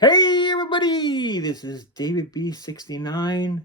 Hey everybody, this is David B69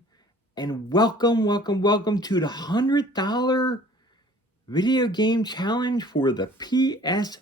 and welcome to the $100 video game challenge for the PS3.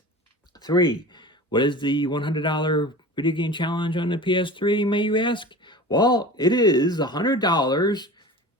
What is the $100 video game challenge on the PS3, may you ask? Well, it is $100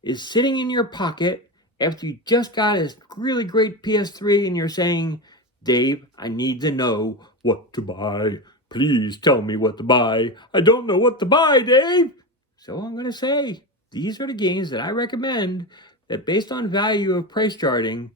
is sitting in your pocket after you just got a really great PS3 and you're saying, Dave, I need to know what to buy. Please tell me what to buy. I don't know what to buy, Dave. So I'm going to say, these are the games that I recommend that based on value of price charting,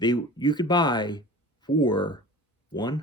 you could buy for $100.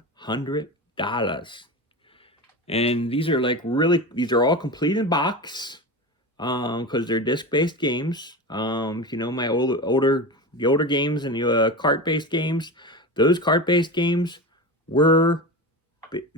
And these are all complete in box, because they're disc-based games. My the older games and the cart-based games, those cart-based games were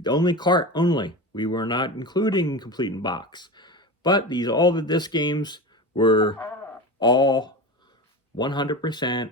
only cart only. We were not including complete in box. But all the disc games were all 100%.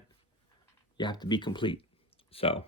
You have to be complete. So,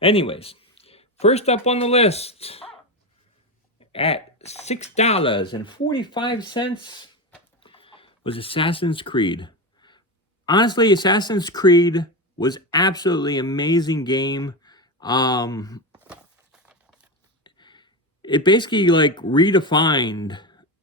anyways, first up on the list at $6.45 was Assassin's Creed. Honestly, Assassin's Creed was absolutely amazing game. It basically redefined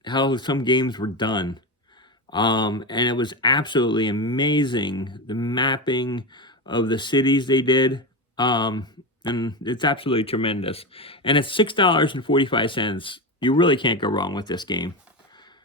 how some games were done. And it was absolutely amazing, the mapping of the cities they did. And it's absolutely tremendous. And it's $6.45. You really can't go wrong with this game.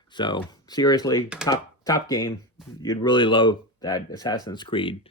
So seriously, top game. You'd really love that Assassin's Creed.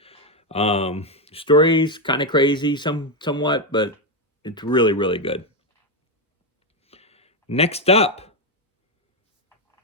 Story's kind of crazy, somewhat, but it's really good. Next up,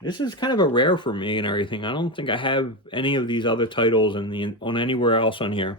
this is kind of a rare for me and everything. I don't think I have any of these other titles on anywhere else on here,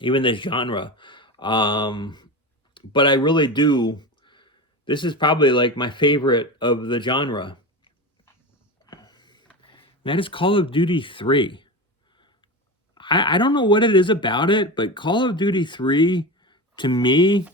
even this genre. But I really do. This is probably like my favorite of the genre. And that is Call of Duty 3. I don't know what it is about it, but Call of Duty 3, to me,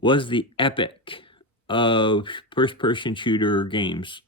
was the epic of first-person shooter games.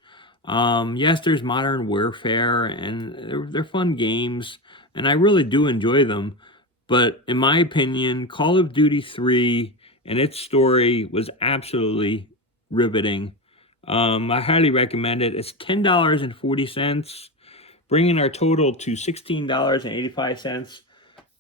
Yes, there's Modern Warfare, and they're fun games, and I really do enjoy them. But in my opinion, Call of Duty 3 and its story was absolutely riveting. I highly recommend it. It's $10.40, bringing our total to $16.85.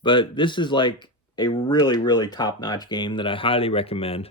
But this is like a really top-notch game that I highly recommend.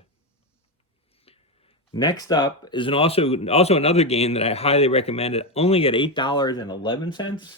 Next up is also another game that I highly recommend. It only at $8.11.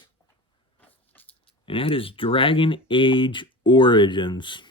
And that is Dragon Age Origins.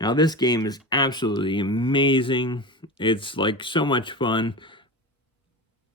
Now this game is absolutely amazing. It's like so much fun.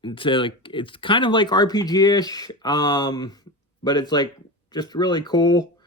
It's kind of like RPG-ish, but it's like just really cool.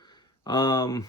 I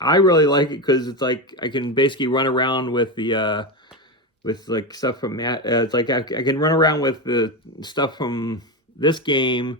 really like it because it's like I can basically run around with the with like stuff from it's like I can run around with the stuff from this game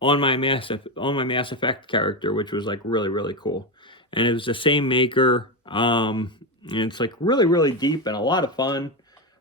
on my Mass Effect character, which was like really cool. And it was the same maker. And it's like really deep and a lot of fun.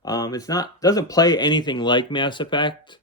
It's not doesn't play anything like Mass Effect,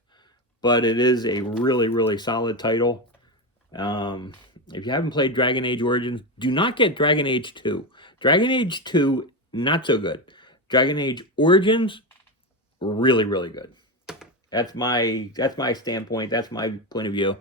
but it is a really solid title. If you haven't played Dragon Age Origins, do not get Dragon Age 2. Dragon Age 2, not so good. Dragon Age Origins, really good. That's my standpoint. That's my point of view.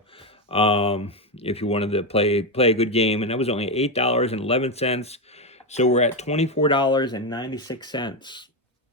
If you wanted to play a good game, and that was only $8.11, so we're at $24.96.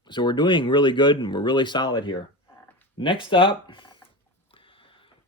So we're doing really good, and we're really solid here. Next up,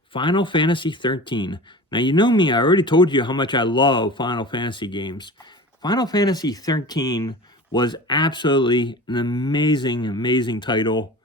Final Fantasy 13. Now you know me. I already told you how much I love Final Fantasy games. Final Fantasy 13 was absolutely an amazing title.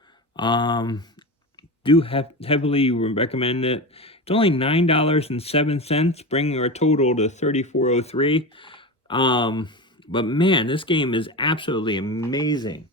Do heavily recommend it. It's only $9.07, bringing our total to $34.03. But man, this game is absolutely amazing.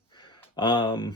I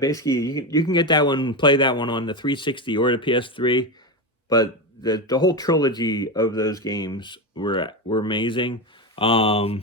basically you can get that one, play that one on the 360 or the PS3, but the whole trilogy of those games were amazing. Final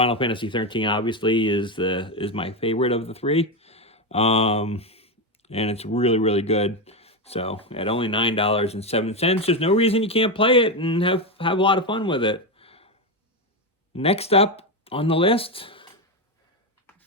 Final Fantasy 13 obviously is my favorite of the three. And it's really, really good. So at only $9.07, there's no reason you can't play it and have a lot of fun with it. Next up on the list,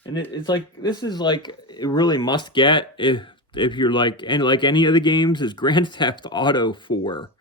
and it's like, this is like a really must get if you're like, and like any of the games, is Grand Theft Auto 4.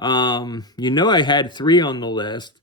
You know, I had 3 on the list.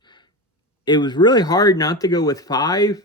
It was really hard not to go with 5,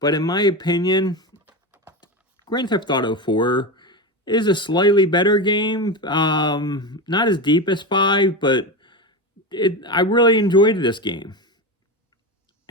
but in my opinion, Grand Theft Auto 4 is a slightly better game. Not as deep as 5, but I really enjoyed this game.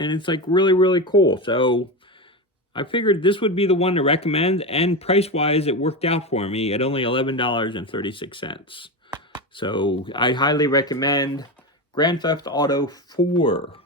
And it's like really, really cool. So I figured this would be the one to recommend, and price-wise, it worked out for me at only $11.36. So I highly recommend Grand Theft Auto 4.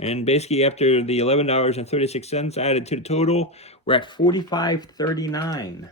And basically, after the $11.36 added to the total, we're at $45.39.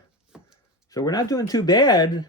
So we're not doing too bad.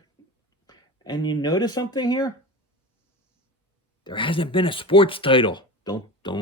And you notice something here? There hasn't been a sports title. Don't get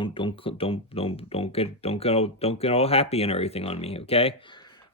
all happy and everything on me, okay?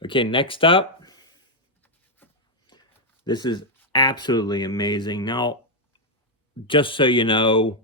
Okay, next up. This is absolutely amazing. Now, just so you know,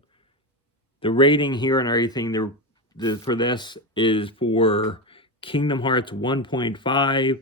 the rating here and everything for this is for Kingdom Hearts 1.5.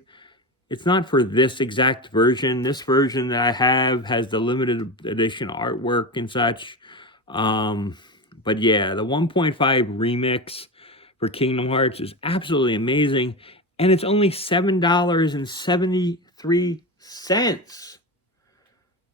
It's not for this exact version. This version that I have has the limited edition artwork and such. But yeah, the 1.5 remix for Kingdom Hearts is absolutely amazing. And it's only $7.73,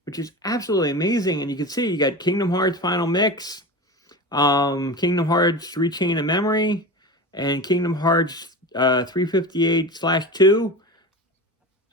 which is absolutely amazing. And you can see you got Kingdom Hearts Final Mix, Kingdom Hearts Rechain of Memory, and Kingdom Hearts 358/2.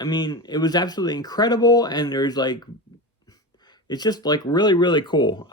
I mean, it was absolutely incredible, and there's like, it's just like really, really cool.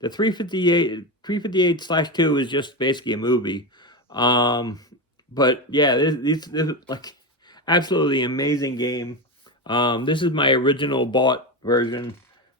The 358/2 is just basically a movie. But yeah, this like absolutely amazing game. This is my original bought version.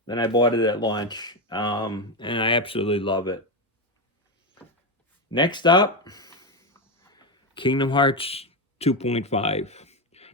Then I bought it at launch, and I absolutely love it. Next up, Kingdom Hearts 2.5.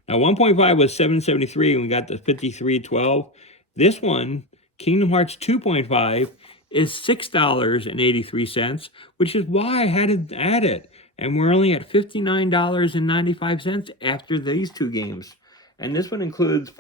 Now 1.5 was $7.73, and we got the 53.12. This one, Kingdom Hearts 2.5, is $6.83, which is why I had to add it. And we're only at $59.95 after these two games. And this one includes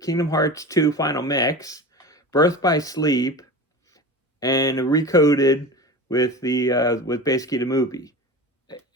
Kingdom Hearts 2 Final Mix, Birth by Sleep, and recoded with with basically the movie.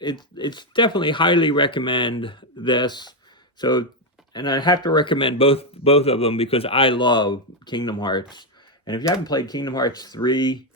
It's definitely highly recommend this. So, and I have to recommend both of them because I love Kingdom Hearts. And if you haven't played Kingdom Hearts 3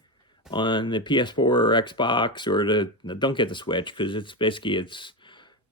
on the PS4 or Xbox, or don't get the Switch, because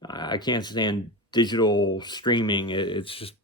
I can't stand digital streaming. It's just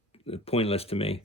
pointless to me.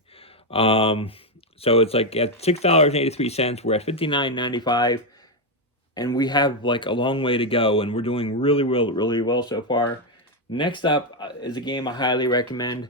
So it's like at $6.83, we're at $59.95, and we have like a long way to go, and we're doing really, really, really well so far. Next up is a game I highly recommend,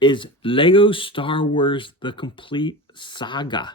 is Lego Star Wars: The Complete Saga.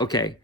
Okay,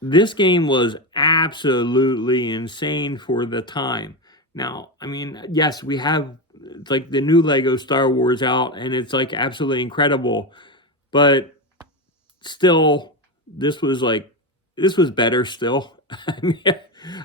this game was absolutely insane for the time. Now, I mean, yes, we have like the new Lego Star Wars out, and it's like absolutely incredible. But still, this was better still. I mean,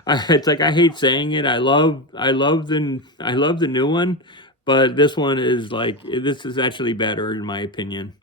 it's like, I hate saying it. I love the new one, but this one is like, this is actually better in my opinion.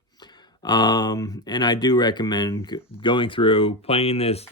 And I do recommend going through playing these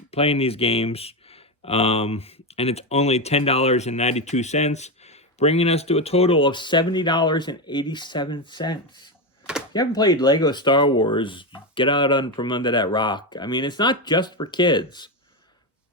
games. And it's only $10.92, bringing us to a total of $70.87. If you haven't played Lego Star Wars, get out from under that rock. I mean, it's not just for kids.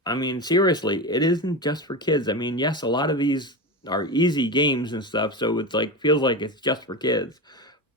I mean, seriously, it isn't just for kids. I mean, yes, a lot of these are easy games and stuff, so it's like, feels like it's just for kids.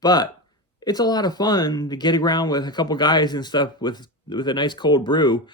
But it's a lot of fun to get around with a couple guys and stuff with a nice cold brew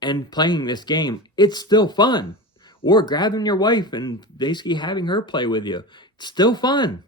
and playing this game. It's still fun. Or grabbing your wife and basically having her play with you. It's still fun.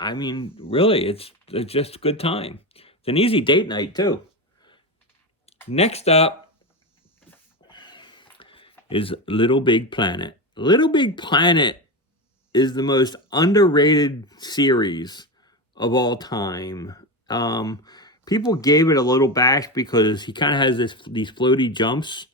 I mean, really, it's just a good time. It's an easy date night, too. Next up is Little Big Planet. Little Big Planet is the most underrated series of all time. People gave it a little bash because he kind of has these floaty jumps,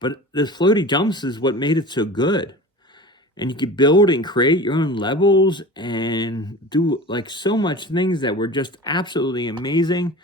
but this floaty jumps is what made it so good. And you could build and create your own levels and do like so much things that were just absolutely amazing.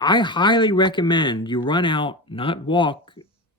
I highly recommend you run out, not walk,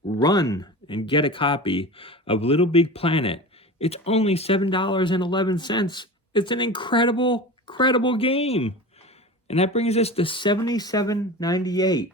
run and get a copy of Little Big Planet. It's only $7.11. It's an incredible, incredible game. And that brings us to $77.98.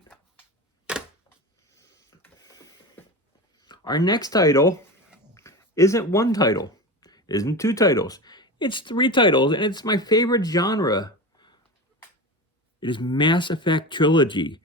Our next title isn't one title, isn't two titles. It's three titles, and it's my favorite genre. It is Mass Effect Trilogy.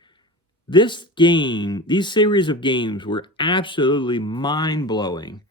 This game, these series of games were absolutely mind-blowing.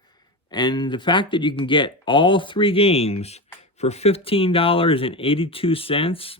And the fact that you can get all three games for $15.82,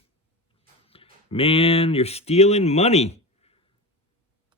man, you're stealing money.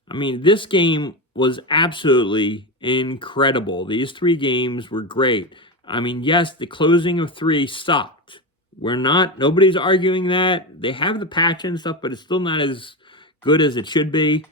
I mean, this game was absolutely incredible. These three games were great. I mean, yes, the closing of 3 sucked. Nobody's arguing that. They have the patch and stuff, but it's still not as good as it should be.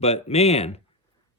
But man,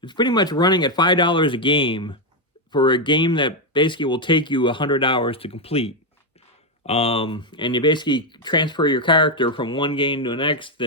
it's pretty much running at $5 a game for a game that basically will take you 100 hours to complete. And you basically transfer your character from one game to the next,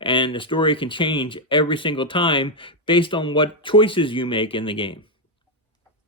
and the story can change every single time based on what choices you make in the game.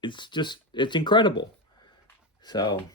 It's incredible. So,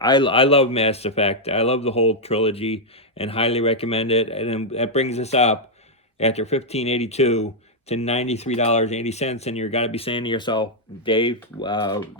I love Mass Effect. I love the whole trilogy and highly recommend it. And that brings us up after $15.82 to $93.80, and you're got to be saying to yourself, Dave,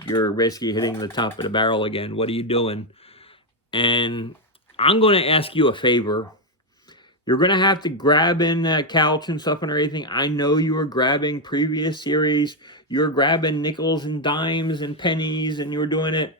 you're basically hitting the top of the barrel again. What are you doing? And I'm going to ask you a favor. You're going to have to grab in that couch and stuff and everything. I know you were grabbing previous series. You were grabbing nickels and dimes and pennies, and you were doing it.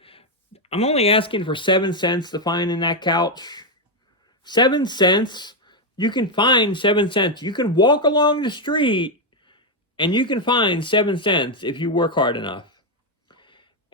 I'm only asking for 7 cents to find in that couch. 7 cents. You can find 7 cents. You can walk along the street, and you can find 7 cents if you work hard enough.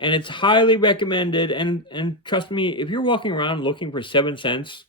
And it's highly recommended. And trust me, if you're walking around looking for 7 cents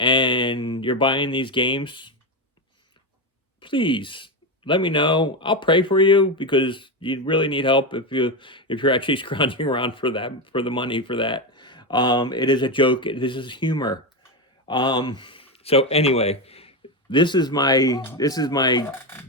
and you're buying these games, please let me know. I'll pray for you because you really need help if you're actually scrounging around for the money for that. It is a joke. This is humor. So anyway, this is my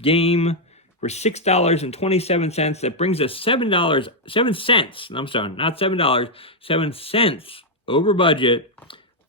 game for $6.27. That brings us $7 cents. I'm sorry, not $7, 7 cents over budget,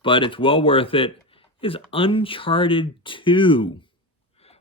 but it's well worth it. Is Uncharted 2.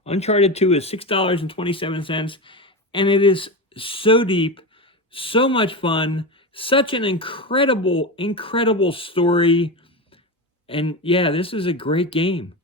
Uncharted 2 is $6.27, and it is so deep, so much fun, such an incredible, incredible story. And yeah, this is a great game.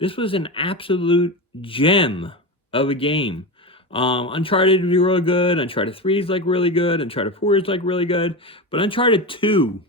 This was an absolute gem of a game. Uncharted is really good. Uncharted 3 is like really good. Uncharted 4 is like really good. But Uncharted 2,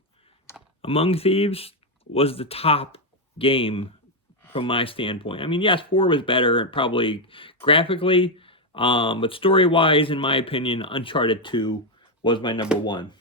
Among Thieves, was the top game from my standpoint. I mean, yes, 4 was better, probably graphically. But story-wise, in my opinion, Uncharted 2 was my number one.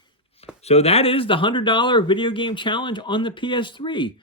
So that is the $100 video game challenge on the PS3.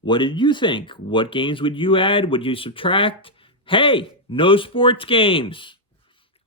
What did you think? What games would you add? Would you subtract? Hey, no sports games.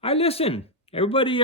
I listen. Everybody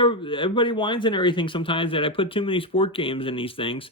whines and everything sometimes that I put too many sport games in these things.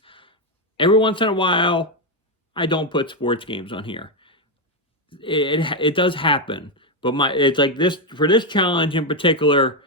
Every once in a while, I don't put sports games on here. It does happen, but it's like this for this challenge in particular.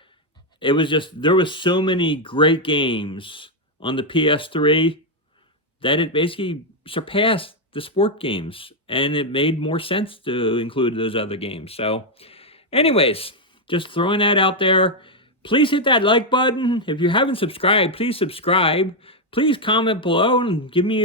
It was just there was so many great games on the PS3 that it basically surpassed the sport games, and it made more sense to include those other games. So, anyways, just throwing that out there. Please hit that like button. If you haven't subscribed, please subscribe. Please comment below and give me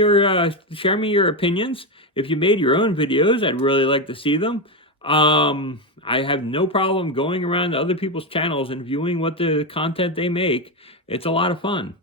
share me your opinions. If you made your own videos, I'd really like to see them. I have no problem going around to other people's channels and viewing what the content they make. It's a lot of fun.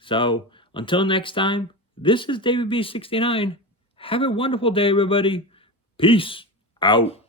So, until next time, this is David B69. Have a wonderful day, everybody. Peace out.